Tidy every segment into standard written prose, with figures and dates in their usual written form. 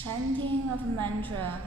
Chanting of mantra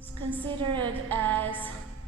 is considered as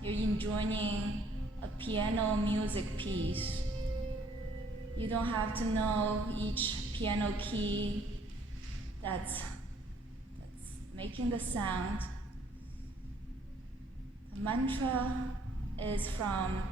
you're enjoying a piano music piece. You don't have to know each piano key that's making the sound. The mantra is from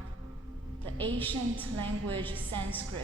the ancient language Sanskrit.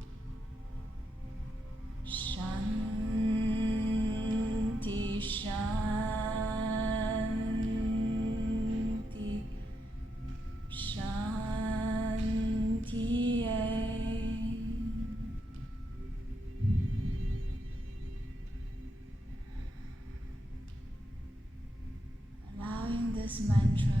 This mantra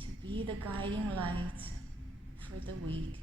to be the guiding light for the week.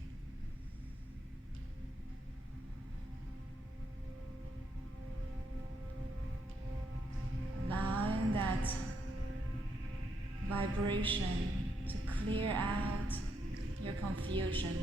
Allowing that vibration to clear out your confusion.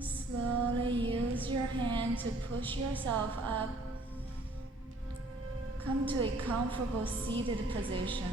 Slowly use your hand to push yourself up. Come to a comfortable seated position.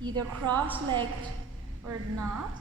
Either cross-legged or not.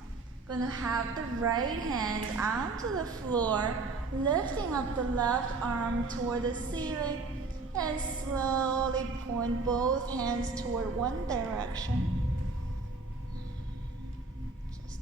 Gonna have the right hand onto the floor, lifting up the left arm toward the ceiling, and slowly point both hands toward one direction.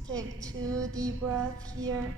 Take 2 deep breaths here,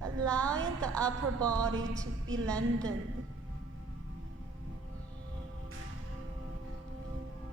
allowing the upper body to be lengthened.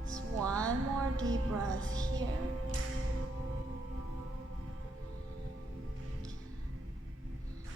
Just 1 more deep breath here.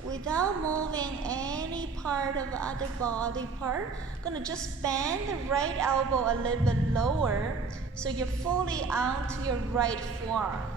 Without moving any part of the other body part, gonna just bend the right elbow a little bit lower so you're fully onto your right forearm.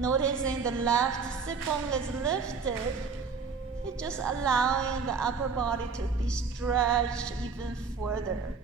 Noticing the left sit bone is lifted, you're just allowing the upper body to be stretched even further.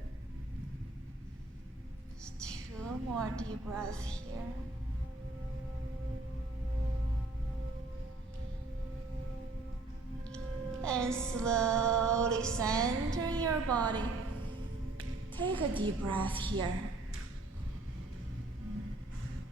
Just 2 more deep breaths here. And slowly center your body. Take a deep breath here.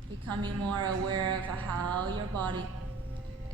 Becoming more aware of how your body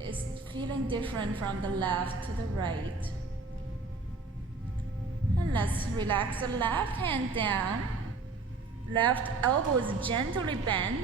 is feeling different from the left to the right. And And let's relax the left hand down. Left elbow is gently bent.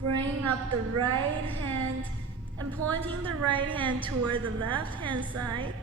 Bring up the right hand and pointing the right hand toward the left hand side.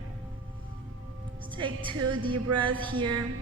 Let's take 2 deep breaths here.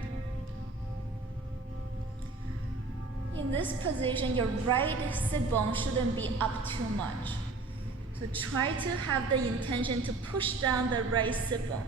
In this position, your right sit bone shouldn't be up too much. So try to have the intention to push down the right sit bone.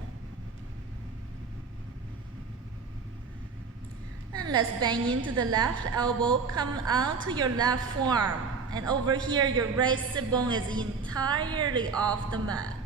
And let's bang into the left elbow, come out to your left forearm. And over here, your right sit bone is entirely off the mat.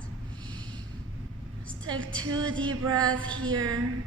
Let's take 2 deep breaths here.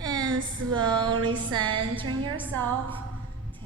And slowly centering yourself,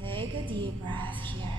take a deep breath here.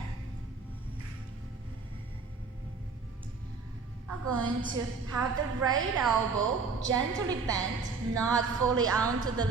I'm going to have the right elbow gently bent, not fully onto the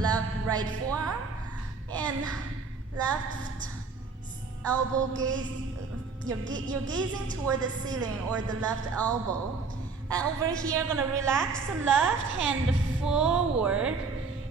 right forearm, and left elbow gaze. You're gazing toward the ceiling or the left elbow. And over here, I'm gonna relax the left hand forward,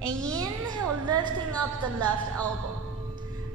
and inhale, lifting up the left elbow.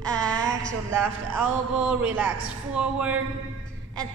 Exhale, left elbow, relax forward. And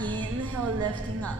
inhale, lifting up.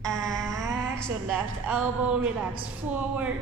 Exhale, left elbow, relax forward.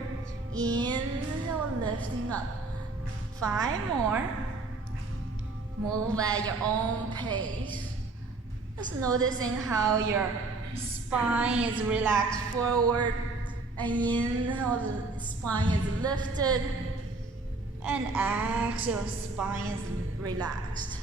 Inhale, lifting up. 5 more. Move at your own pace. Just noticing how your spine is relaxed forward. And inhale, spine is lifted. And exhale, spine is relaxed.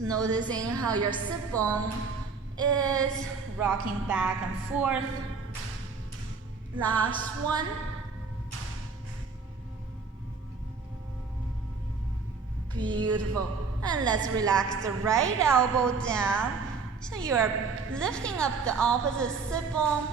Noticing how your sit bone is rocking back and forth. Last one. Beautiful. And let's relax the right elbow down. So you're lifting up the opposite sit bone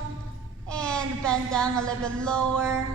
and bend down a little bit lower.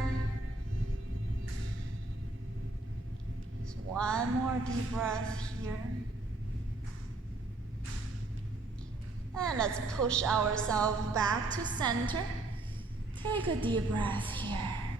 Just 1 more deep breath here. And let's push ourselves back to center. Take a deep breath here.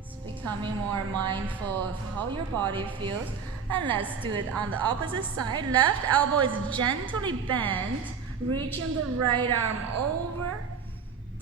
It's becoming more mindful of how your body feels. And let's do it on the opposite side. Left elbow is gently bent, reaching the right arm over.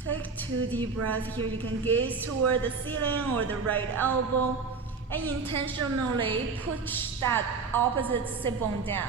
Take 2 deep breaths here. You can gaze toward the ceiling or the right elbow. And intentionally push that opposite sit bone down.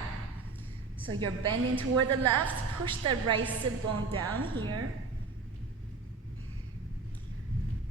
So you're bending toward the left, push the right sit bone down here.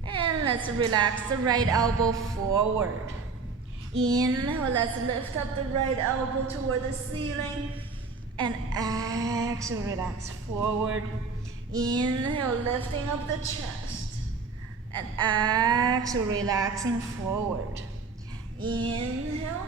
And let's relax the right elbow forward. Inhale, let's lift up the right elbow toward the ceiling. And exhale, relax forward. Inhale, lifting up the chest. And exhale, relaxing forward. Inhale.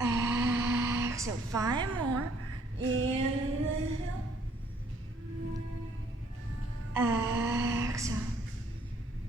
Exhale, 5 more. Inhale. Exhale.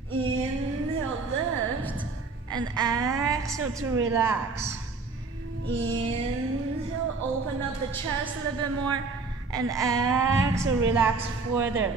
Inhale, lift. And exhale to relax. Inhale, open up the chest a little bit more. And exhale, relax further.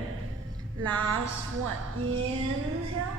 Last one. Inhale.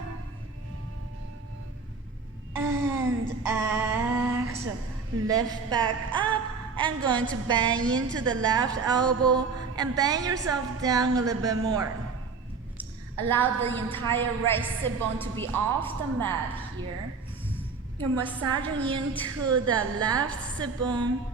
And exhale. Lift back up. And going to bend into the left elbow. And bend yourself down a little bit more. Allow the entire right sit bone to be off the mat here. You're massaging into the left sit bone.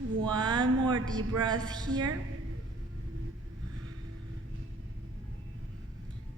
1 more deep breath here.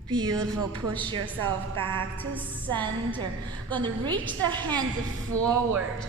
Beautiful. Push yourself back to center. Going to reach the hands forward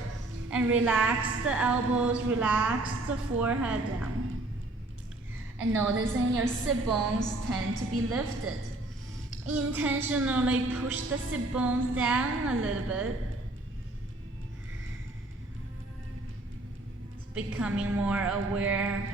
and relax the elbows, relax the forehead down. And noticing your sit bones tend to be lifted. Intentionally push the sit bones down a little bit. It's becoming more aware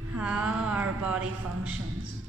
of how our body functions.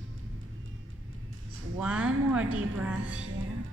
One more deep breath here.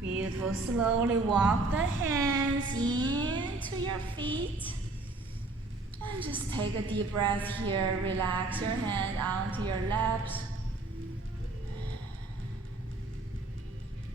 Beautiful. Slowly walk the hands into your feet. And just take a deep breath here. Relax your hand onto your laps.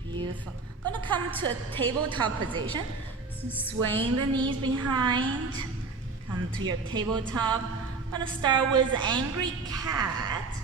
Beautiful. Gonna come to a tabletop position. Swing the knees behind. Come to your tabletop. Gonna start with angry cat.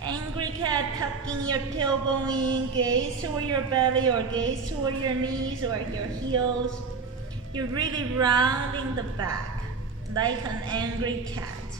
Angry cat, tucking your tailbone in, gaze toward your belly or gaze toward your knees or your heels. You're really rounding the back like an angry cat.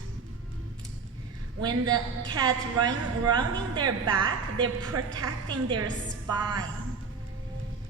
When the cat's rounding their back, they're protecting their spine.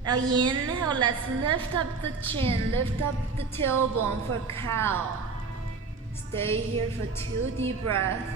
Now inhale, let's lift up the chin, lift up the tailbone for cow. Stay here for 2 deep breaths.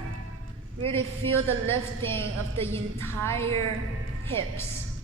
Really feel the lifting of the entire hips.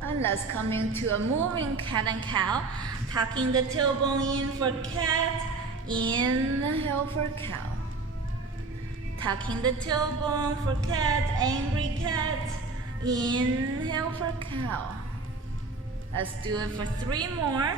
And let's come into a moving cat and cow. Tucking the tailbone in for cat. Inhale for cow. Tucking the tailbone for cat. Angry cat. Inhale for cow. Let's do it for 3 more.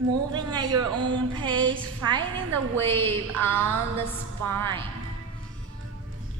Moving at your own pace, finding the wave on the spine.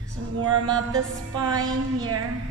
So warm up the spine here.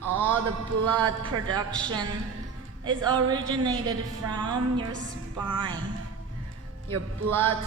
All the blood production is originated from your spine. Your blood,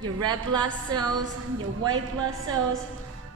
your red blood cells, your white blood cells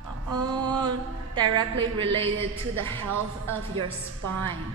are all directly related to the health of your spine.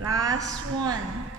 Last one.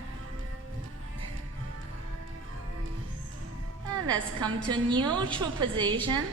And let's come to neutral position.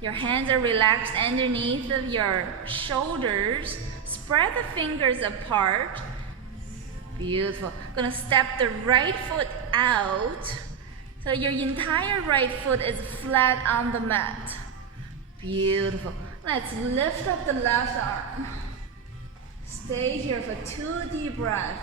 Your hands are relaxed underneath of your shoulders. Spread the fingers apart. Beautiful. Gonna step the right foot out. So your entire right foot is flat on the mat. Beautiful. Let's lift up the left arm. Stay here for 2 deep breaths.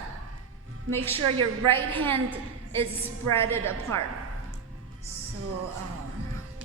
Make sure your right hand is spread apart. So,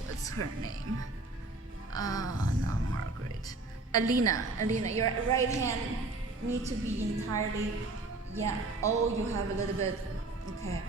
what's her name? Not Margaret. Alina, your right hand needs to be entirely, oh, you have a little bit, okay.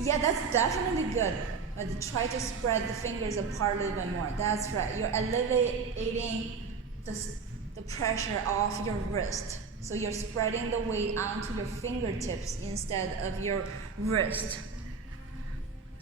Yeah, that's definitely good. But try to spread the fingers apart a little bit more. That's right. You're alleviating the pressure off your wrist. So you're spreading the weight onto your fingertips instead of your wrist.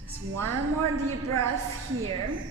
Just 1 more deep breath here.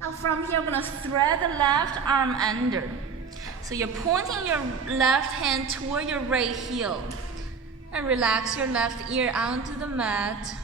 Now from here, we're gonna thread the left arm under. So you're pointing your left hand toward your right heel. And relax your left ear onto the mat.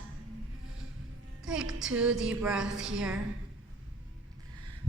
Take 2 deep breaths here.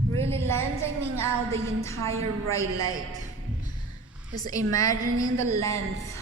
Really lengthening out the entire right leg. Just imagining the length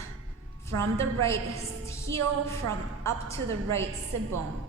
from the right heel from up to the right sit bone.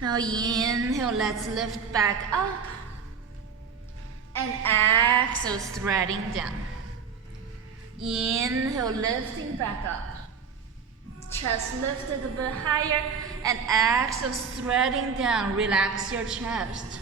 Now inhale, let's lift back up. And exhale, threading down. Inhale, lifting back up. Chest lifted a bit higher. And exhale, threading down. Relax your chest.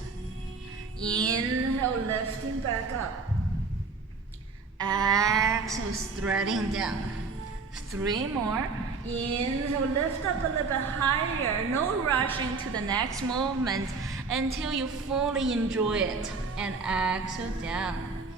Inhale, lifting back up. Exhale, threading down. 3 more. Inhale, lift up a little bit higher. No rushing to the next movement until you fully enjoy it. And exhale down.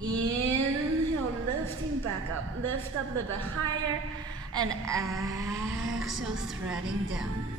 Inhale, lifting back up. Lift up a little bit higher. And exhale, threading down.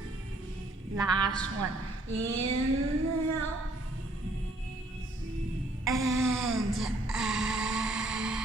Last one. Inhale. And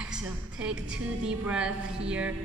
exhale. Take 2 deep breaths here.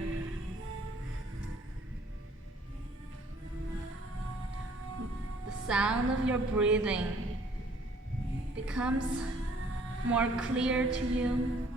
The sound of your breathing becomes more clear to you.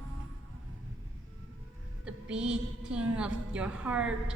The beating of your heart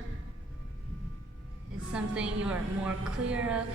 is something you're more clear of.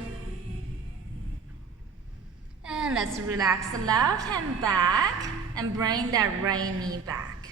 And let's relax the left hand back and bring that right knee back.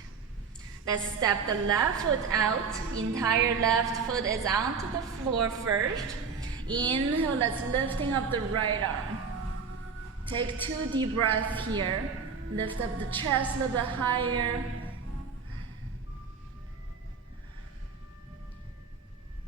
Let's step the left foot out. Entire left foot is onto the floor first. Inhale, let's lifting up the right arm. Take 2 deep breaths here. Lift up the chest a little bit higher.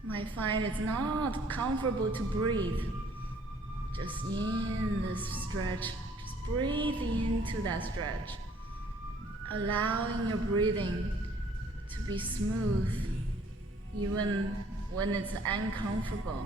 Might find it's not comfortable to breathe. Just in this stretch, just breathe into that stretch. Allowing your breathing to be smooth, even when it's uncomfortable.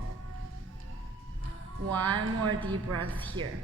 One more deep breath here.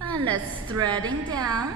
And let's threading down.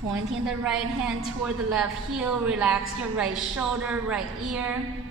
Pointing the right hand toward the left heel. Relax your right shoulder, right ear.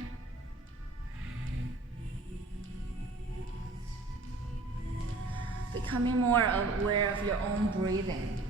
Becoming more aware of your own breathing.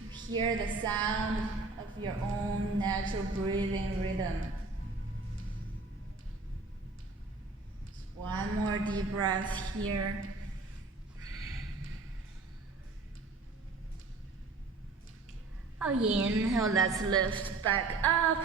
You hear the sound of your own natural breathing rhythm. One more deep breath here. Inhale, let's lift back up.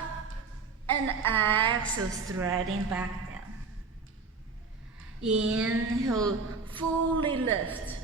And exhale, threading back down. Inhale, fully lift.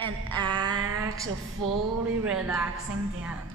And exhale, fully relaxing down.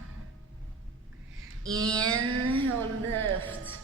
Inhale, lift.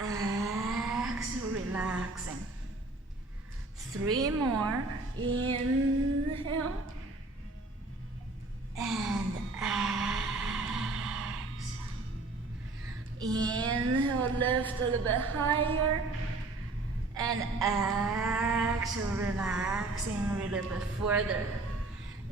Exhale, relaxing. 3 more. Inhale. And exhale. Inhale, lift a little bit higher. And exhale, relaxing a little bit further.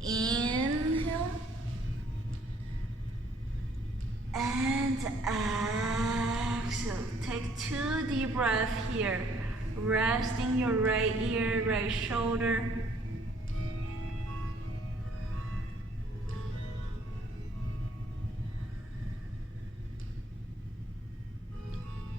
Inhale. And exhale. Take 2 deep breaths here. Resting your right ear, right shoulder.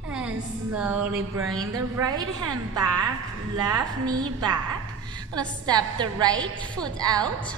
And slowly bring the right hand back, left knee back. Gonna step the right foot out.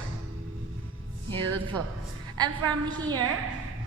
Beautiful. And from here,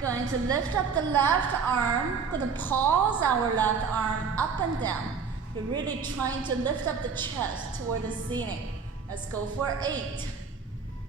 going to lift up the left arm. Gonna pulse our left arm up and down. You're really trying to lift up the chest toward the ceiling. Let's go for 8,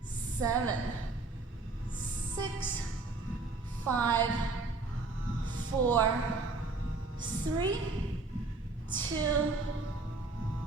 7, 6, 5, 4, 3, 2,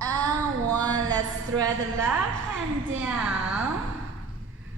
and 1. Let's thread the left hand down.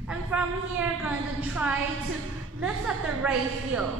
And from here, going to try to lift up the right heel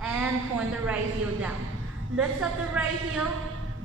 and point the right heel down. Lift up the right heel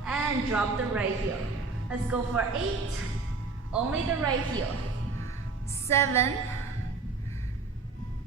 and drop the right heel. Let's go for 8. Only the right heel. 7,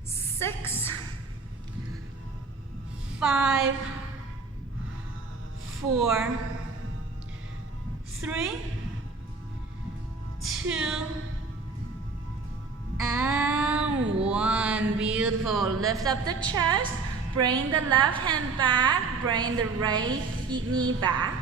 6, 5, 4, 3, 2, and 1. Beautiful. Lift up the chest. Bring the left hand back. Bring the right knee back.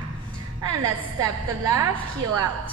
And let's step the left heel out.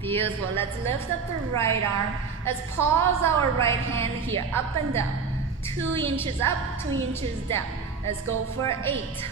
Beautiful. Let's lift up the right arm. Let's pause our right hand here. Up and down. 2 inches up, 2 inches down. Let's go for 8,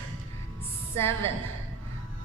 7,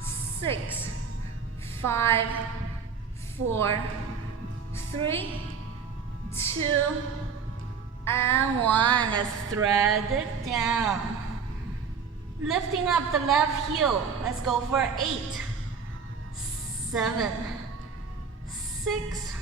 6, 5, 4, 3, 2, and 1. Let's thread it down. Lifting up the left heel. Let's go for 8, 7, 6,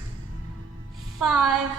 5,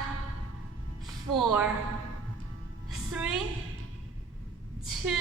4, 3, 2,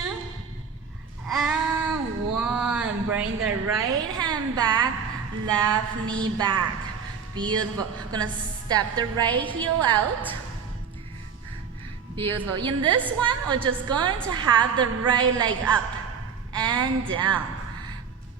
and 1. Bring the right hand back, left knee back. Beautiful. Gonna step the right heel out. Beautiful. In this one, we're just going to have the right leg up and down.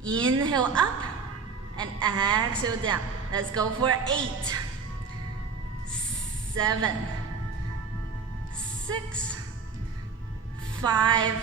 Inhale up and exhale down. Let's go for 8, 7, 6, 5,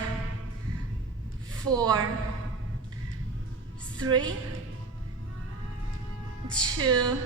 4, 3, 2,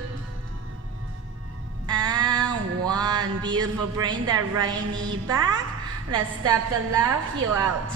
and 1. Beautiful. Bring that right knee back. Let's step the left heel out.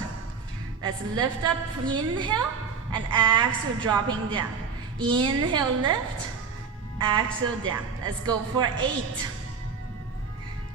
Let's lift up, inhale, and exhale, dropping down. Inhale, lift, exhale, down. Let's go for 8,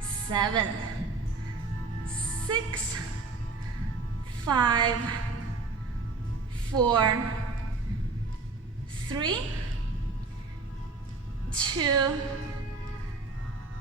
7, 6, 5, 4, 3, 2,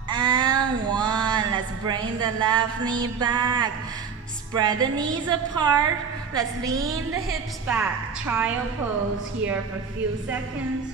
and 1. Let's bring the left knee back. Spread the knees apart. Let's lean the hips back. Child pose here for a few seconds.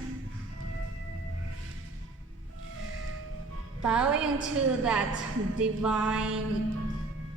Bowing to that divine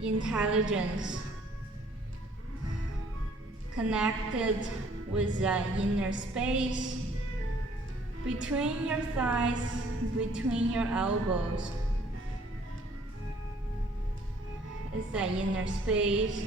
intelligence, connected with the inner space between your thighs, between your elbows. It's that inner space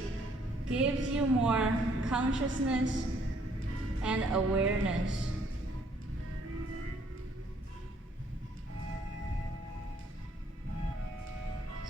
gives you more consciousness and awareness.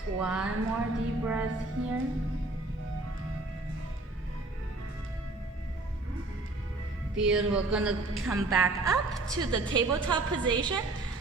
So one more deep breath here. Beautiful. We're gonna come back up to the tabletop position.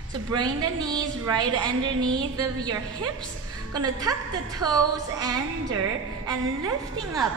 So bring the knees right underneath of your hips. Gonna tuck the toes under and lifting up,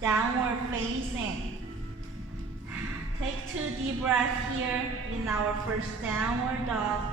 downward facing. Take 2 deep breaths here in our first downward dog.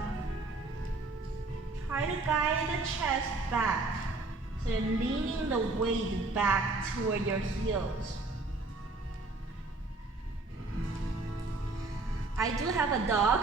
Try to guide the chest back. So you're leaning the weight back toward your heels. I do have a dog.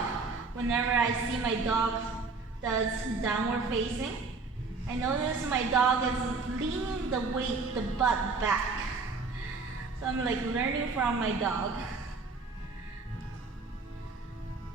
Whenever I see my dog does downward facing, I notice my dog is leaning the weight, the butt back. So I'm like learning from my dog.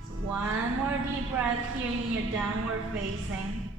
So one more deep breath here in your downward facing.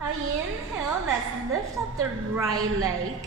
Now inhale, let's lift up the right leg.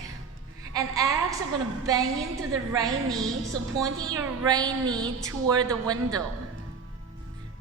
And exhale, I'm gonna bend into the right knee. So pointing your right knee toward the window.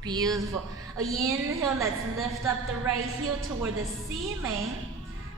Beautiful. Inhale, let's lift up the right heel toward the ceiling.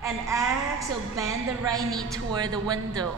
And exhale, bend the right knee toward the window.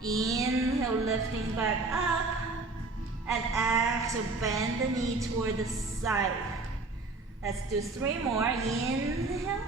Inhale, lifting back up. And exhale, bend the knee toward the side. Let's do 3 more. Inhale.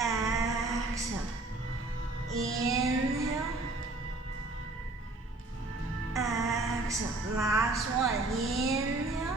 Exhale. Inhale. Exhale. Last one. Inhale.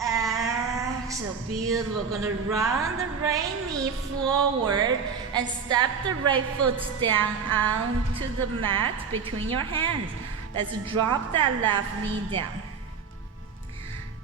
Exhale. Beautiful. We're gonna run the right knee forward and step the right foot down onto the mat between your hands. Let's drop that left knee down.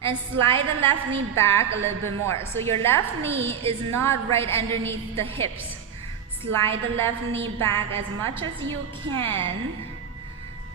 And slide the left knee back a little bit more. So your left knee is not right underneath the hips. Slide the left knee back as much as you can.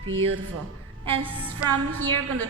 Beautiful. And from here, I'm gonna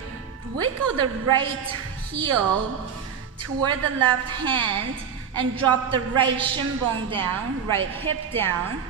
wiggle the right heel toward the left hand and drop the right shin bone down, right hip down.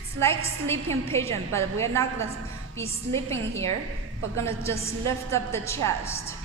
It's like sleeping pigeon, but we're not gonna be sleeping here. We're gonna just lift up the chest.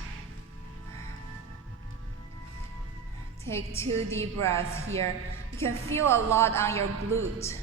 Take 2 deep breaths here. You can feel a lot on your glute.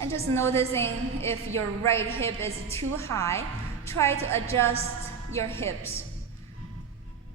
And just noticing if your right hip is too high, try to adjust your hips.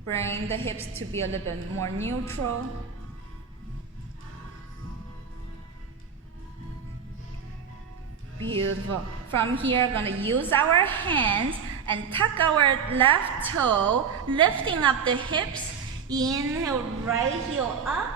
Bring the hips to be a little bit more neutral. Beautiful. From here, we're gonna use our hands and tuck our left toe, lifting up the hips. Inhale, right heel up,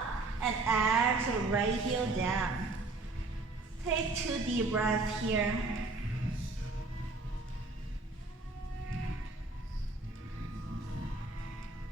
and exhale, right heel down. Take 2 deep breaths here.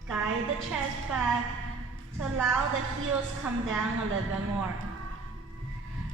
Guide the chest back to allow the heels come down a little bit more.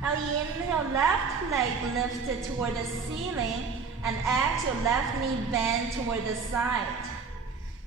Now inhale, left leg lifted toward the ceiling. And exhale, left knee bend toward the side.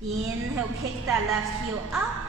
Inhale, kick that left heel up.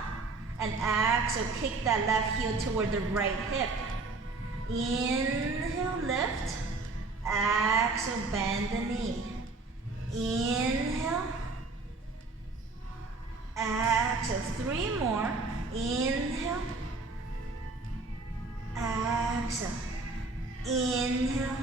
And exhale, kick that left heel toward the right hip. Inhale, lift. Exhale, bend the knee. Inhale. Exhale, 3 more. Inhale. Exhale. Inhale.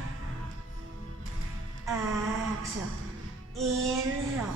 Exhale. Inhale.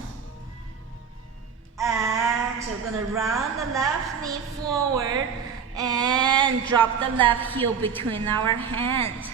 Exhale. Gonna round the left knee forward and drop the left heel between our hands.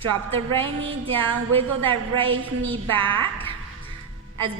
Drop the right knee down, wiggle that right knee back as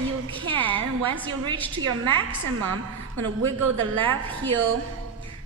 you can. Once you reach to your maximum, I'm gonna wiggle the left heel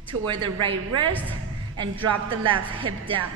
toward the right wrist and drop the left hip down.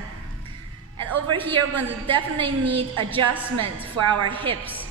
And over here, we're gonna definitely need adjustment for our hips.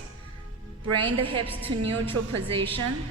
Bring the hips to neutral position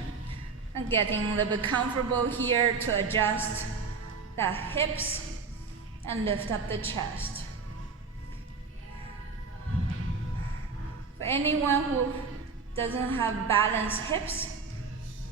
and getting a little bit comfortable here to adjust the hips and lift up the chest. For anyone who doesn't have balanced hips,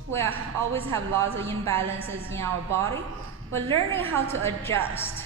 we always have lots of imbalances in our body. We're learning how to adjust.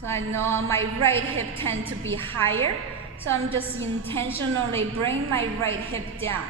So I know my right hip tends to be higher, so I'm just intentionally bring my right hip down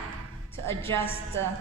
to adjust the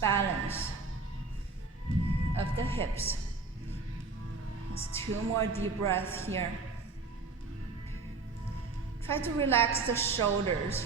balance of the hips. Just 2 more deep breaths here. Try to relax the shoulders.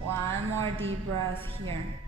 One more deep breath here.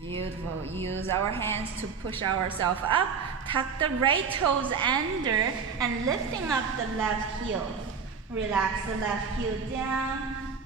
Beautiful. Use our hands to push ourselves up. Tuck the right toes under and lifting up the left heel. Relax the left heel down.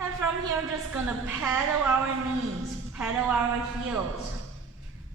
And from here, we're just gonna pedal our knees, pedal our heels.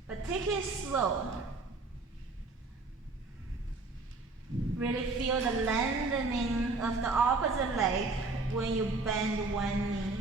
But take it slow. Really feel the lengthening of the opposite leg when you bend one knee.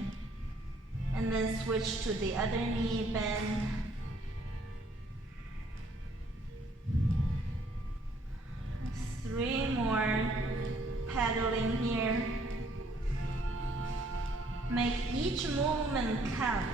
And then switch to the other knee, bend. Three more pedaling here. Make each movement count.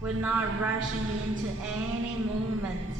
We're not rushing into any movement.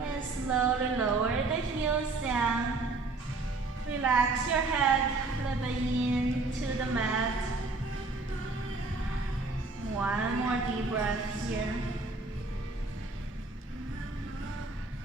And slowly lower the heels down. Relax your head a little bit into the mat. One more deep breath here.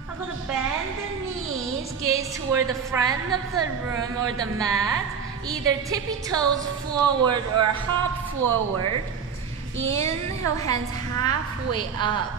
I'm going to bend the knees, gaze toward the front of the room or the mat. Either tippy toes forward or hop forward. Inhale, hands halfway up.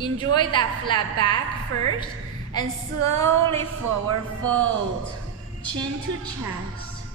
Enjoy that flat back first. And slowly forward fold. Chin to chest.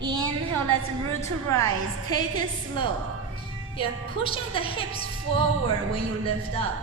Inhale, let's root to rise. Take it slow. You're pushing the hips forward when you lift up.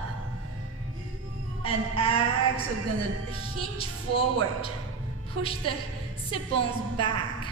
And exhale, gonna hinge forward. Push the sit bones back.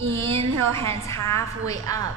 Inhale, hands halfway up.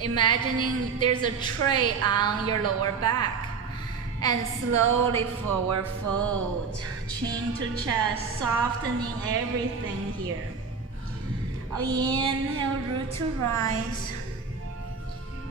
Imagining there's a tray on your lower back. And slowly forward fold. Chin to chest, softening everything here. Inhale, root to rise.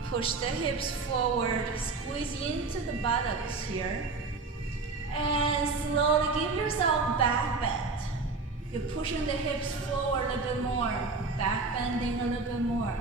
Push the hips forward, squeeze into the buttocks here. And slowly give yourself back bend. You're pushing the hips forward a little bit more, back bending a little bit more.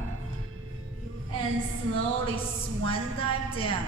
And slowly swan dive down,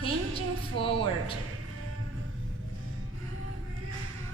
hinging forward.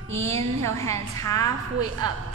Inhale, hands halfway up.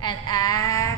And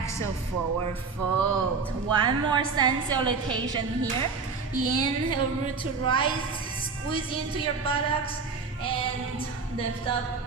exhale, forward fold. One more sun salutation here. Inhale, root to rise, squeeze into your buttocks and lift up.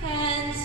Hands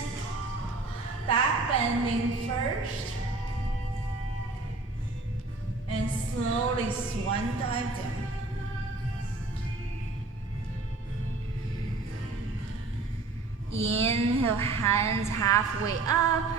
back bending first. And slowly swan dive down. Inhale, hands halfway up.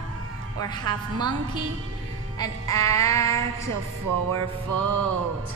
or half monkey. And exhale, forward fold.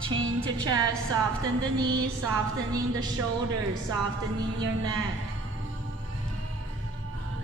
Chin to chest, soften the knees, softening the shoulders, softening your neck.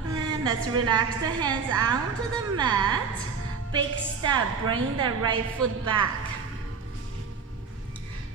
And let's relax the hands onto the mat. Big step, bring the right foot back.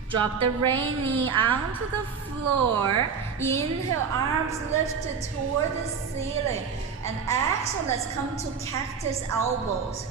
Drop the right knee onto the floor. Inhale, arms lifted toward the ceiling. And exhale, let's come to cactus elbows.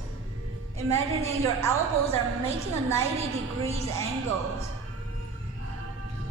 Imagining your elbows are making a 90 degrees angle.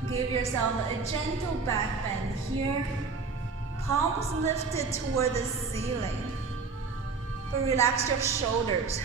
Give yourself a gentle back bend here. Palms lifted toward the ceiling. But relax your shoulders.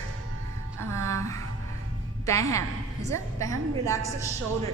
Bam. Is it? Bam. Relax the shoulder.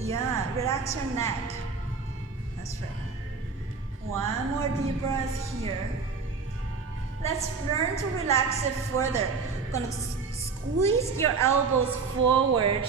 Yeah, relax your neck. That's right. One more deep breath here. Let's learn to relax it further. Gonna squeeze your elbows forward.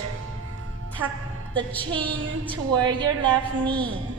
Tuck the chin toward your left knee.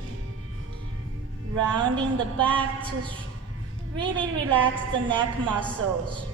Rounding the back to really relax the neck muscles.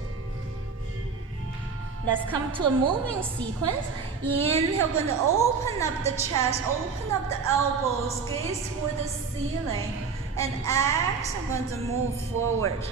Let's come to a moving sequence. Inhale, gonna open up the chest, open up the elbows, gaze toward the ceiling. And exhale, going to move forward.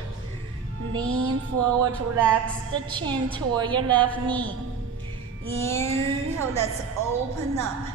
Lean forward, relax the chin toward your left knee. Inhale, let's open up.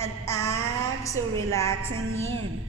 And exhale, relaxing in.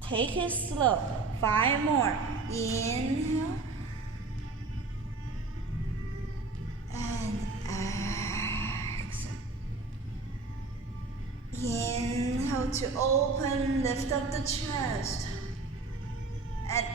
Take it slow. 5 more. Inhale. And exhale. Inhale to open, lift up the chest. And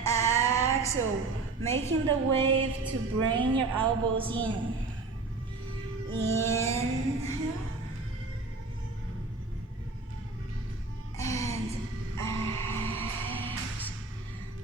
exhale, making the wave to bring your elbows in. Inhale. And exhale.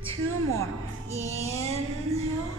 2 more. Inhale.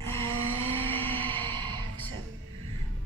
Exhale.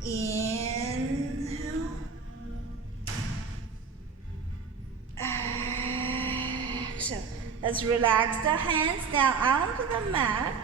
Inhale. Exhale. Let's relax the hands down onto the mat.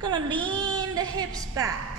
Gonna lean the hips back.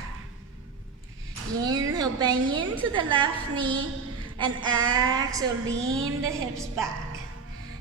Inhale, bend into the left knee. And exhale, lean the hips back.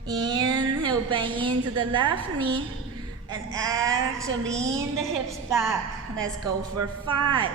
Inhale, bend into the left knee. And exhale, lean the hips back. Let's go for 5.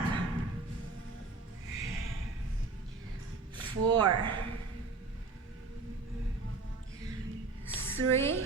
4. 3.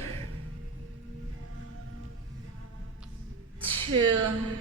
2.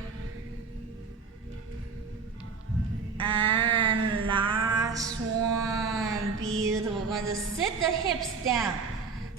And last one. Beautiful. We're going to sit the hips down.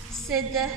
Sit the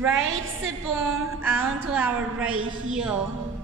right sit bone onto our right heel.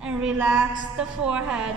And relax the forehead.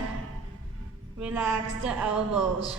Relax the elbows.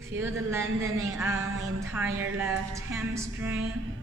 Feel the lengthening on the entire left hamstring.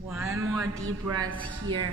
One more deep breath here.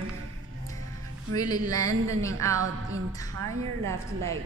Really lengthening out the entire left leg.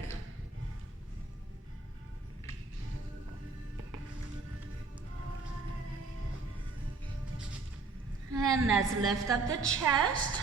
And let's lift up the chest.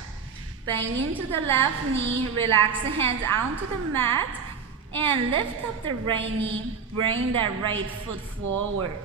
Bend into the left knee. Relax the hands onto the mat. And lift up the right knee. Bring that right foot forward.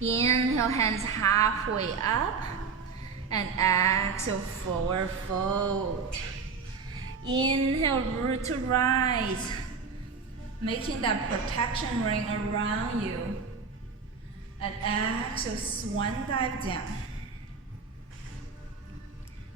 Inhale, hands halfway up. And exhale, forward fold. Inhale, root to rise. Making that protection ring around you. And exhale, swan dive down.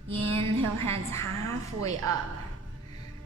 Inhale, hands halfway up.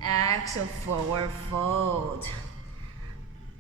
Exhale, forward fold.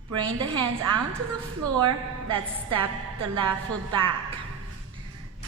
Bring the hands onto the floor. Let's step the left foot back.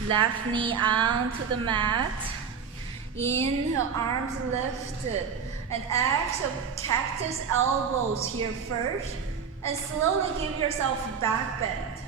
Left knee onto the mat. Inhale, arms lifted. And exhale, cactus elbows here first. And slowly give yourself back bend.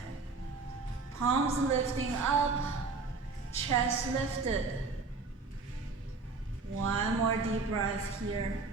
Palms lifting up. Chest lifted. One more deep breath here.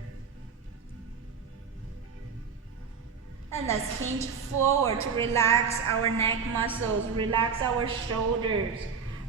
And let's hinge forward to relax our neck muscles, relax our shoulders,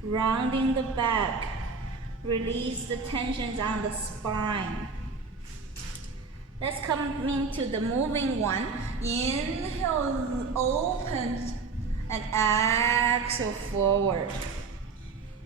rounding the back. Release the tensions on the spine. Let's come into the moving one. Inhale, open, and exhale forward.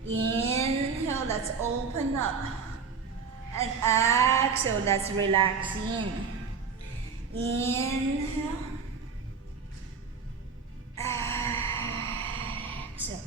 Inhale, let's open up. And exhale, let's relax in. Inhale. Exhale.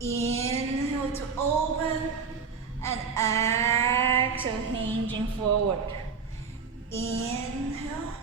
Inhale to open. And exhale, hinging forward. Inhale.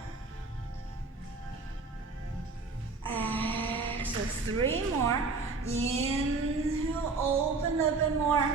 Exhale, 3 more. Inhale, open a little bit more.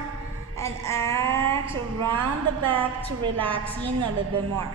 And exhale, round the back to relax in a little bit more.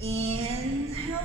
Inhale.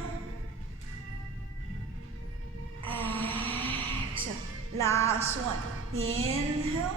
Exhale. Last one. Inhale.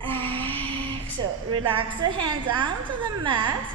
Exhale. Relax the hands onto the mat.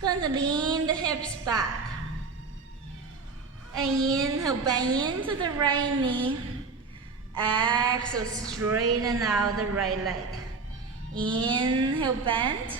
Going to lean the hips back. And inhale, bend into the right knee. Exhale, straighten out the right leg. Inhale, bend.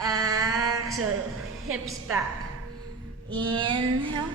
Exhale, hips back. Inhale.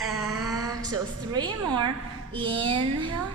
Exhale, 3 more. Inhale.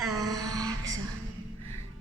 Exhale.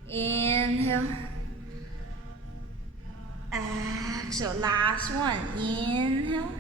Inhale. Exhale. Last one. Inhale.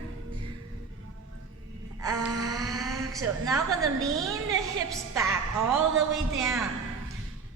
Exhale. Now gonna lean the hips back all the way down.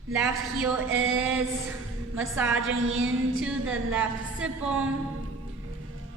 Left heel is massaging into the left sit bone.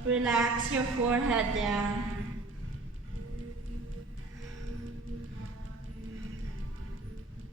Relax your forehead down.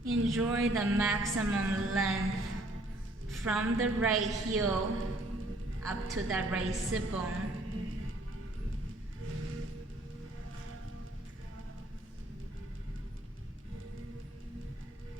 Enjoy the maximum length from the right heel up to that right sit bone.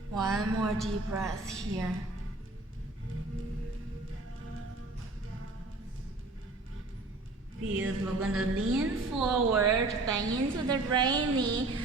One more deep breath here. Beautiful. We're going to lean forward, bend into the right knee,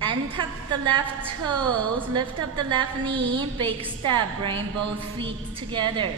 and tuck the left toes, lift up the left knee, big step, bring both feet together.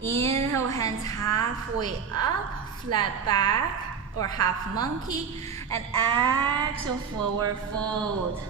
Inhale, hands halfway up, flat back, or half monkey, and exhale, forward fold.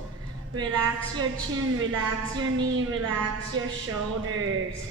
Relax your chin, relax your knee, relax your shoulders.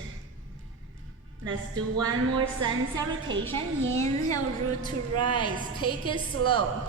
Let's do one more sun salutation. Inhale, root to rise. Take it slow.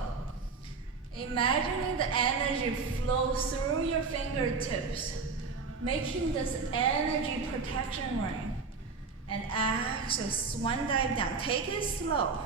Imagining the energy flow through your fingertips, making this energy protection ring. And exhale, swan dive down. Take it slow.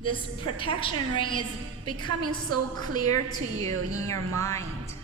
This protection ring is becoming so clear to you in your mind.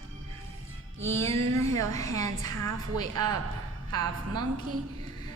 Inhale, hands halfway up, half monkey,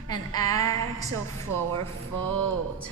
and exhale, forward fold.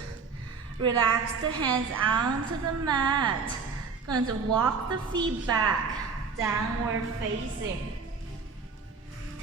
Relax the hands onto the mat. Going to walk the feet back, downward facing.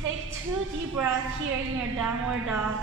Take 2 deep breaths here in your downward dog.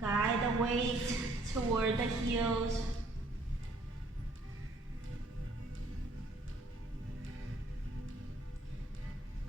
Guide the weight toward the heels.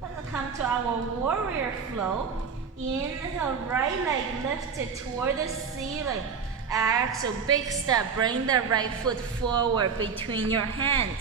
Gonna come to our warrior flow. Inhale, right leg lifted toward the ceiling. Exhale, big step. Bring the right foot forward between your hands.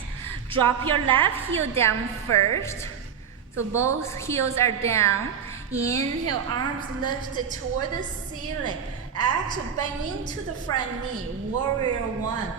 Drop your left heel down first. So both heels are down. Inhale, arms lifted toward the ceiling. Exhale, bend into the front knee. Warrior 1.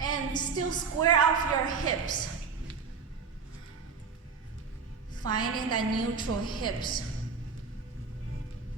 And still square off your hips. Finding that neutral hips.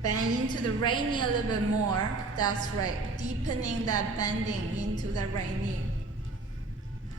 Bend into the right knee a little bit more. That's right. Deepening that bending into the right knee.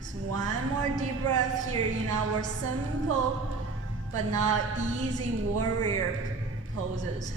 So one more deep breath here in our simple but not easy warrior poses.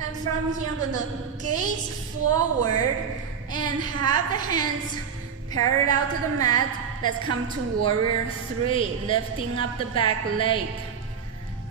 And from here, I'm gonna gaze forward and have the hands parallel to the mat. Let's come to warrior 3, lifting up the back leg.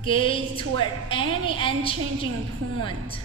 Gaze toward any unchanging point.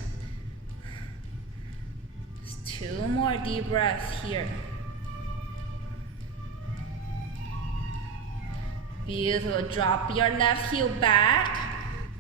2 more deep breaths here. Beautiful. Drop your left heel back,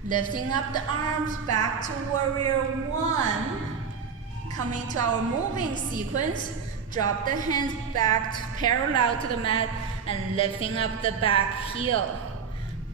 lifting up the arms back to warrior 1. Coming to our moving sequence, drop the hands back parallel to the mat and lifting up the back heel.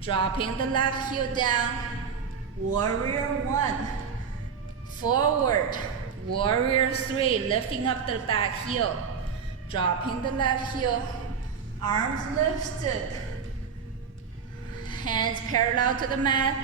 Dropping the left heel down, warrior 1. Forward, warrior 3, lifting up the back heel. Dropping the left heel, arms lifted. Hands parallel to the mat,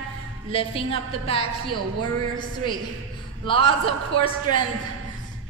lifting up the back heel, warrior 3. Lots of core strength.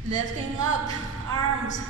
Lifting up, arms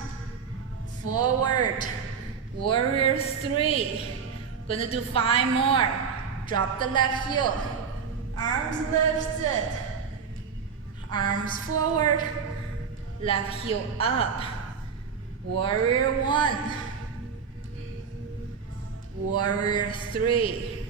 forward, warrior 3. Gonna do 5 more. Drop the left heel, arms lifted, arms forward, left heel up. Warrior 1, warrior 3,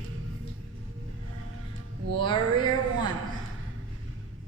warrior 1.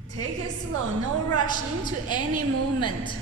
Take it slow, no rush into any movement.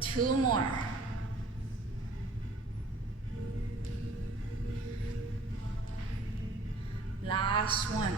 2 more. Last one.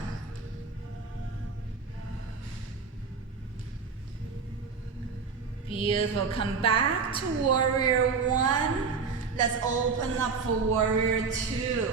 Beautiful. Come back to warrior 1. Let's open up for warrior 2.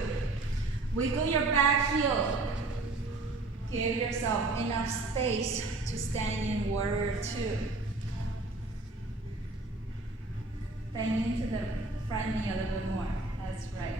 Wiggle your back heel. Give yourself enough space to stand in warrior 2. Bend into the front knee a little bit more. That's right.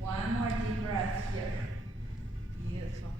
1 more deep breath here. Beautiful.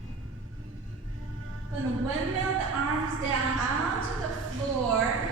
Gonna windmill the arms down onto the floor.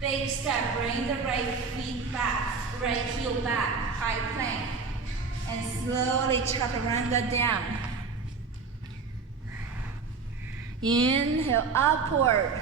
Big step, bring the right feet back, right heel back, high plank. And slowly chaturanga down. Inhale upward,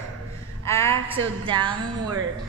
exhale downward.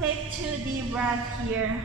Take 2 deep breaths here.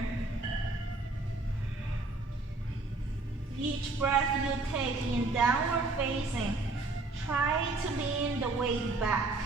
Each breath you take in downward facing, try to lean the weight back.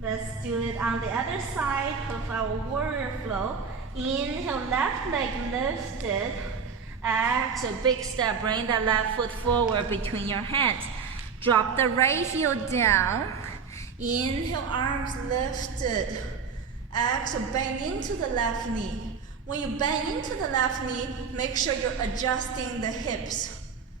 Let's do it on the other side of our warrior flow. Inhale, left leg lifted. Exhale, big step, bring that left foot forward between your hands. Drop the right heel down. Inhale, arms lifted. Exhale, bend into the left knee. When you bend into the left knee, make sure you're adjusting the hips.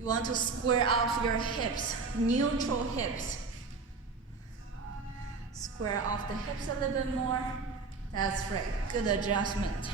You want to square off your hips, neutral hips. Square off the hips a little bit more. That's right, good adjustment.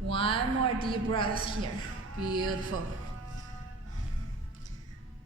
1 more deep breath here. Beautiful.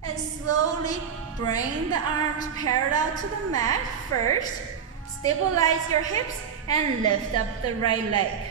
And slowly bring the arms parallel to the mat first. Stabilize your hips and lift up the right leg.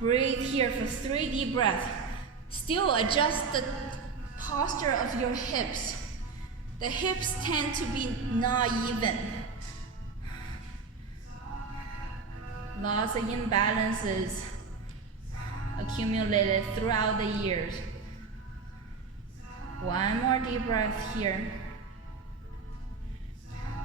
Breathe here for 3 deep breaths. Still adjust the posture of your hips. The hips tend to be not even. Lots of imbalances accumulated throughout the years. 1 more deep breath here.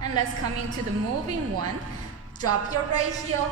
And let's come into the moving one. Drop your right heel,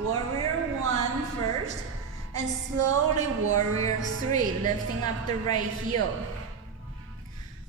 warrior 1 first, and slowly warrior 3, lifting up the right heel.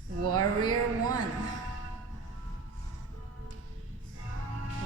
Warrior 1.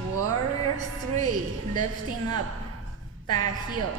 Warrior 3, lifting up back heel.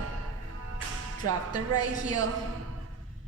Drop the right heel,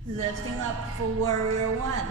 lifting up for warrior 1.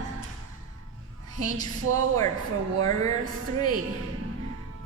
Hinge forward for warrior 3.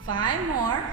5 more.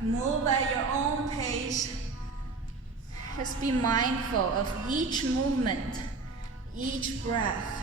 Move at your own pace. Just be mindful of each movement, each breath.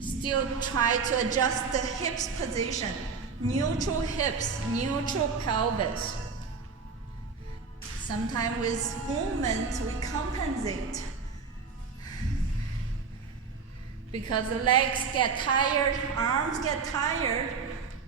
Still try to adjust the hips position. Neutral hips, neutral pelvis. Sometimes with movement, we compensate. Because the legs get tired, arms get tired,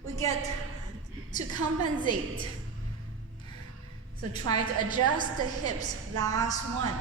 we get to compensate. So try to adjust the hips. Last one.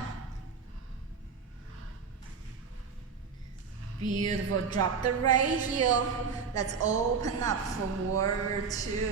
Beautiful. Drop the right heel. Let's open up for warrior two.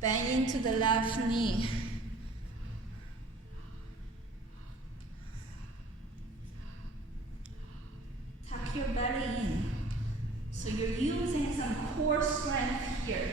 Bend into the left knee. Tuck your belly in. So you're using some core strength here.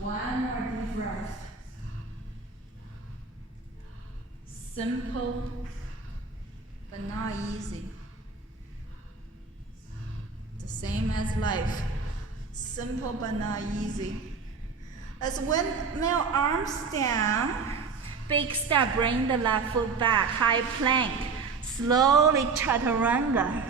One more deep breath. Simple, but not easy. The same as life. Simple, but not easy. Let's windmill arms down. Big step, bring the left foot back. High plank. Slowly chaturanga.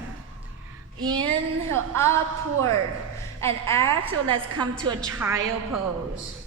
Inhale upward. And exhale, let's come to a child pose.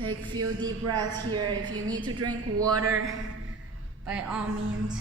Take a few deep breaths here. If you need to drink water, by all means.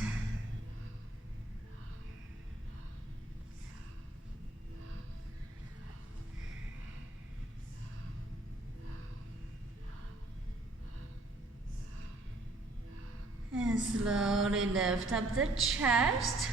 And slowly lift up the chest.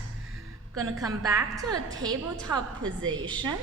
Gonna come back to a tabletop position.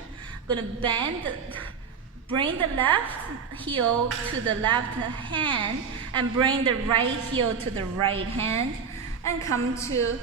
Gonna bring the left heel to the left hand and bring the right heel to the right hand and come to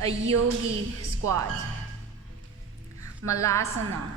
a yogi squat. Malasana.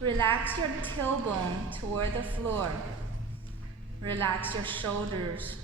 Relax your tailbone toward the floor. Relax your shoulders.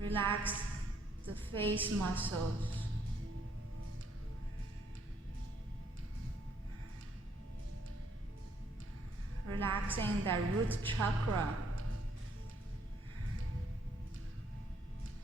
Relax the face muscles. Relaxing that root chakra.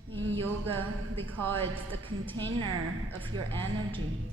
In yoga, they call it the container of your energy.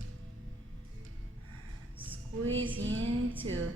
Squeeze into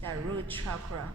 that root chakra.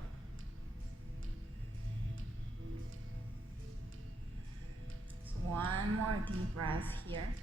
One more deep breath here.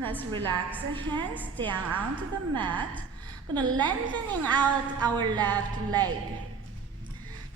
Let's relax the hands down onto the mat. Gonna lengthening out our left leg.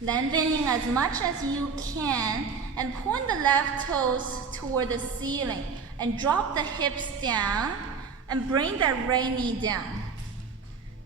Lengthening as much as you can and point the left toes toward the ceiling and drop the hips down and bring that right knee down.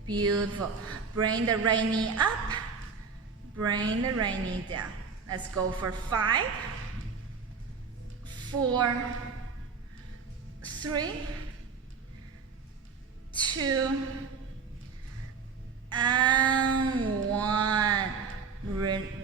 Beautiful. Bring the right knee up. Bring the right knee down. Let's go for 5, 4, 3, 2, and 1.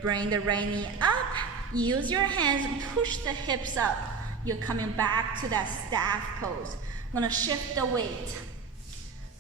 Bring the right knee up. Use your hands and push the hips up. You're coming back to that staff pose. I'm gonna shift the weight.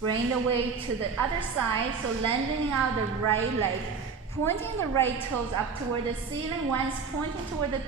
Bring the weight to the other side, so lengthening out the right leg. Pointing the right toes up toward the ceiling, once pointing toward the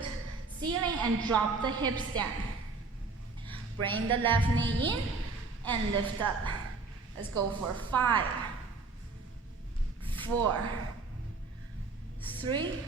ceiling and drop the hips down. Bring the left knee in and lift up. Let's go for 5, 4, 3,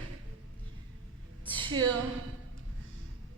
2,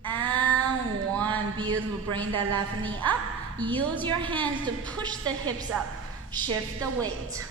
and 1. Beautiful. Bring that left knee up. Use your hands to push the hips up. Shift the weight.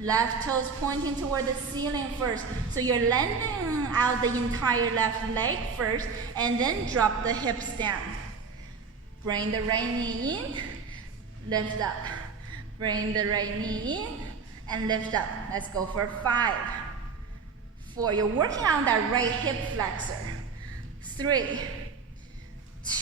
Left toes pointing toward the ceiling first. So you're lengthening out the entire left leg first and then drop the hips down. Bring the right knee in, lift up. Bring the right knee in and lift up. Let's go for 5, 4. You're working on that right hip flexor. 3,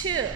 2,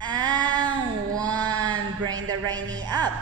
and 1. Bring the right knee up.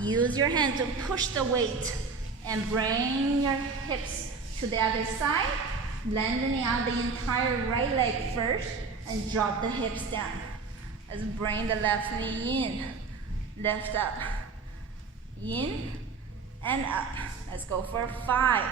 Use your hand to push the weight and bring your hips to the other side, lengthening out the entire right leg first and drop the hips down. Let's bring the left knee in, lift up, in and up. Let's go for 5.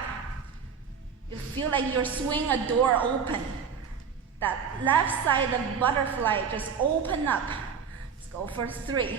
You feel like you're swinging a door open. That left side of butterfly just open up. Let's go for 3,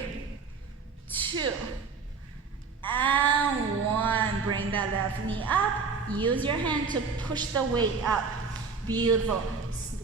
2, And one. Bring that left knee up. Use your hand to push the weight up. Beautiful.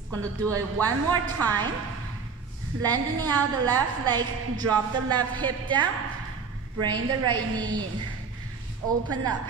Gonna do it one more time. Lengthening out the left leg. Drop the left hip down. Bring the right knee in. Open up.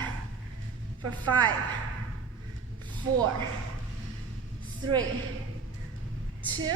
For 5, 4, 3, 2,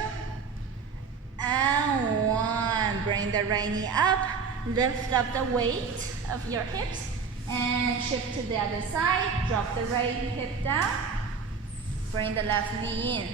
and 1. Bring the right knee up. Lift up the weight of your hips and shift to the other side. Drop the right hip down. Bring the left knee in.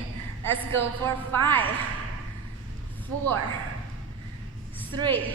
Let's go for 5, 4, 3.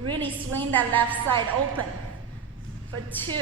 Really swing that left side open. For 2,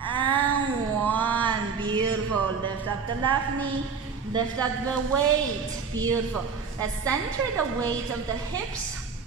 and 1. Beautiful. Lift up the left knee. Lift up the weight. Beautiful. Let's center the weight of the hips.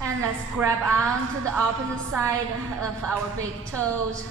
And let's grab onto the opposite side of our big toes.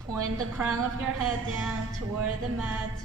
Point the crown of your head down toward the mat.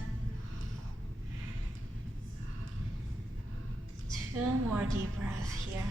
2 more deep breaths here.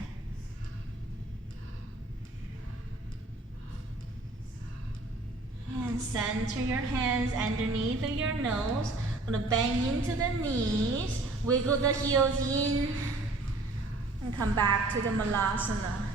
And center your hands underneath of your nose. Gonna bang into the knees. Wiggle the heels in. And come back to the Malasana.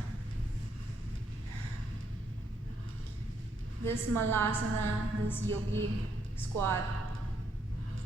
This Malasana, this yogi squat,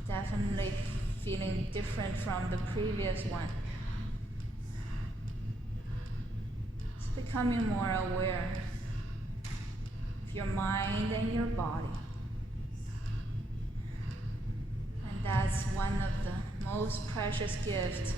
definitely feeling different from the previous one. It's becoming more aware of your mind and your body. And that's one of the most precious gifts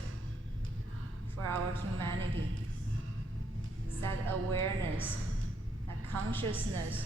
for our humanity. It's that awareness, that consciousness,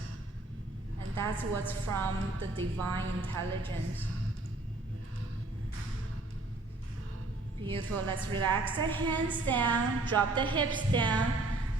and that's what's from the divine intelligence. Beautiful. Let's relax the hands down, drop the hips down,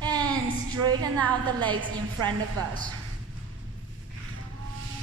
and straighten out the legs in front of us.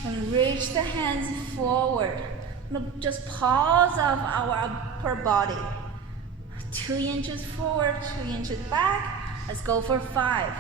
And reach the hands forward. Just pause of our upper body. 2 inches forward, 2 inches back. Let's go for 5,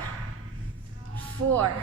4,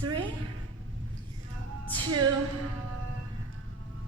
3, 2,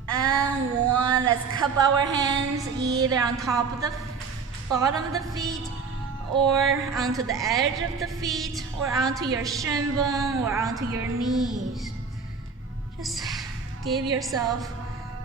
and 1. Let's cup our hands either on top of the bottom of the feet, or onto the edge of the feet, or onto your shin bone, or onto your knees. Just give yourself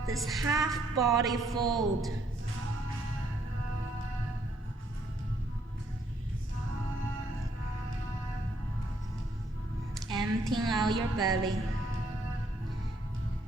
this half body fold. Emptying out your belly.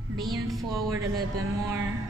Lean forward a little bit more.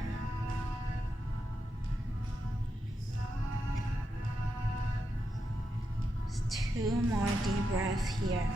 Just 2 more deep breaths here.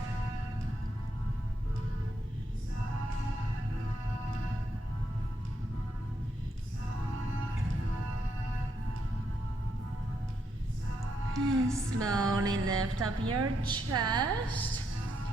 And slowly lift up your chest.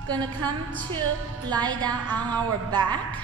Gonna come to lie down on our back.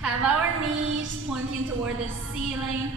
Have our knees pointing toward the ceiling.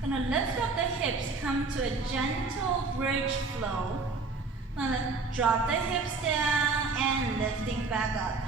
Gonna lift up the hips, come to a gentle bridge flow. Gonna drop the hips down and lifting back up.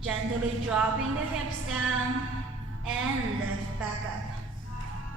Gently dropping the hips down and lift back up.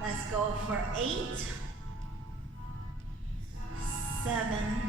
Let's go for 8, 7,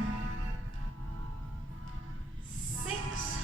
6.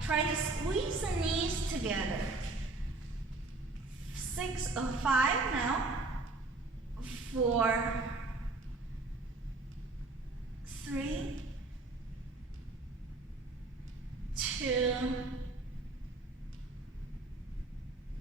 Try to squeeze the knees together. 6 or 5 now. 4, 3, 2,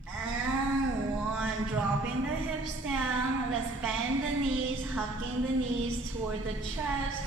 and 1. Dropping the hips down. Let's bend the knees, hugging the knees toward the chest,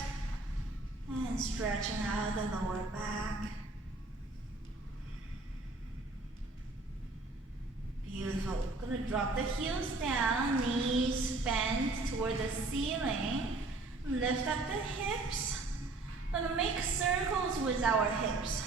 and stretching out the lower back. Beautiful. Gonna drop the heels down, knees bent toward the ceiling. Lift up the hips. Gonna make circles with our hips.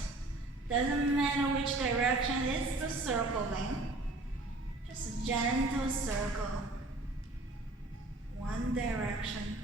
Doesn't matter which direction is the circling. Just a gentle circle. 1, one direction.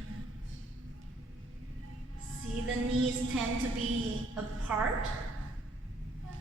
See, the knees tend to be apart.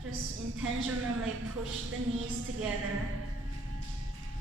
Just intentionally push the knees together.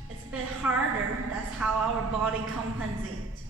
It's a bit harder. That's how our body compensates.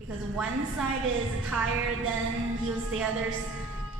Because one side is tired, then use the other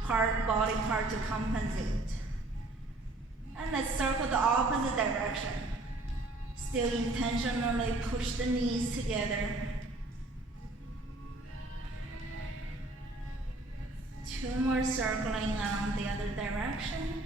body part to compensate. And let's circle the opposite direction. Still intentionally push the knees together. 2 more circling on the other direction.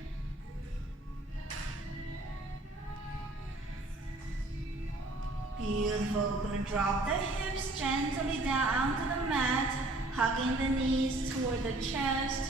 Beautiful. We're going to drop the hips gently down onto the mat, hugging the knees toward the chest,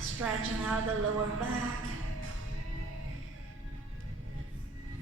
stretching out the lower back.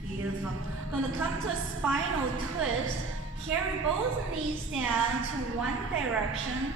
Beautiful. Going to come to a spinal twist. Carry both knees down to one direction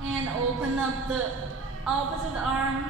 and open up the opposite arm.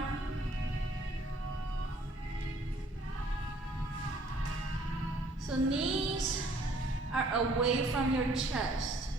So knees are away from your chest.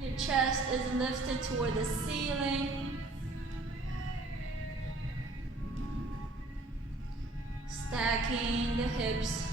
Your chest is lifted toward the ceiling. Stacking the hips.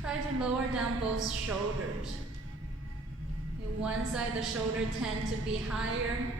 Try to lower down both shoulders. On one side, the shoulder tends to be higher.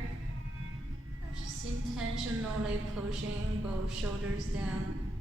Just intentionally pushing both shoulders down.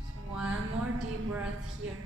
Just one more deep breath here.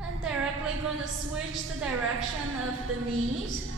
And directly going to switch the direction of the knees.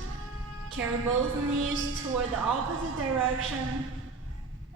Carry both knees toward the opposite direction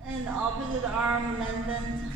and the opposite arm lengthened.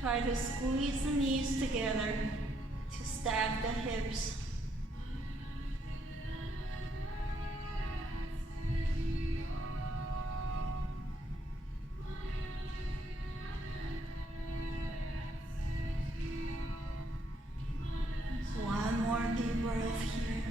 Try to squeeze the knees together to stack the hips. One more deep breath here.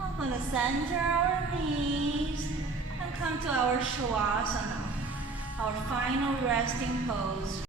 I'm going to center our knees and come to our Shavasana, our final resting pose.